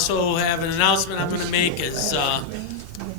also have an announcement I'm going to make is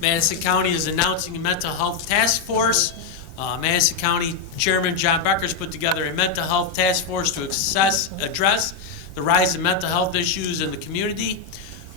Madison County is announcing a mental health task force. Madison County Chairman John Becker has put together a mental health task force to address the rise in mental health issues in the community.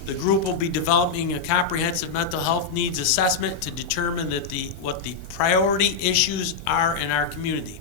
The group will be developing a comprehensive mental health needs assessment to determine what the priority issues are in our community.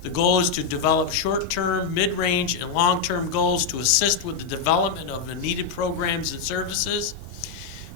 The goal is to develop short-term, mid-range, and long-term goals to assist with the development of the needed programs and services.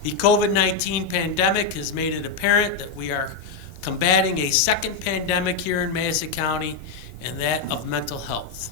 The COVID-19 pandemic has made it apparent that we are combating a second pandemic here in Madison County, and that of mental health.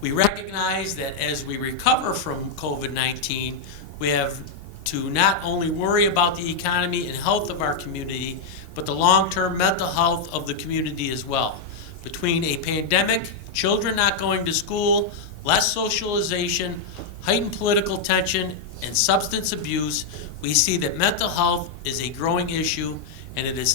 We recognize that as we recover from COVID-19, we have to not only worry about the economy and health of our community, but the long-term mental health of the community as well. Between a pandemic, children not going to school, less socialization, heightened political tension, and substance abuse, we see that mental health is a growing issue, and it is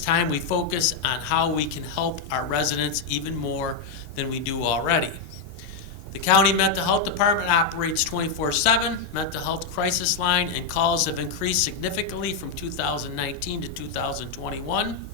time we focus on how we can help our residents even more than we do already. The County Mental Health Department operates 24/7. Mental health crisis line and calls have increased significantly from 2019 to 2021.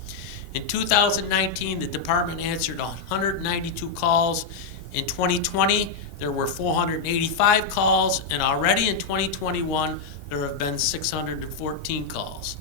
In 2019, the department answered 192 calls. In 2020, there were 485 calls, and already in 2021, there have been 614 calls.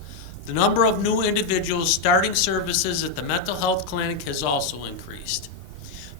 The number of new individuals starting services at the mental health clinic has also increased.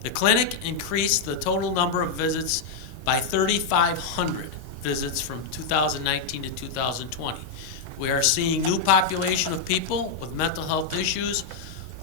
The clinic increased the total number of visits by 3,500 visits from 2019 to 2020. We are seeing new population of people with mental health issues.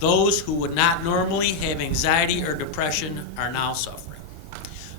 Those who would not normally have anxiety or depression are now suffering.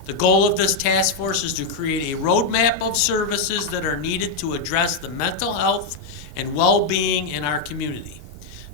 The goal of this task force is to create a roadmap of services that are needed to address the mental health and well-being in our community.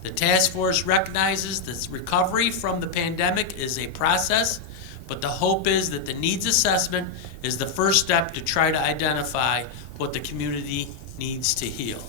The task force recognizes that recovery from the pandemic is a process, but the hope is that the needs assessment is the first step to try to identify what the community needs to heal.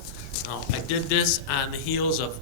Now, I did this on the heels of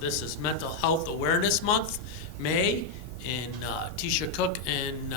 this is Mental Health Awareness Month, May, and Tisha Cook and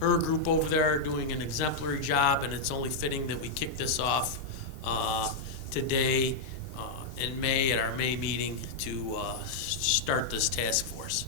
her group over there are doing an exemplary job, and it's only fitting that we kick this off today in May at our May meeting to start this task force.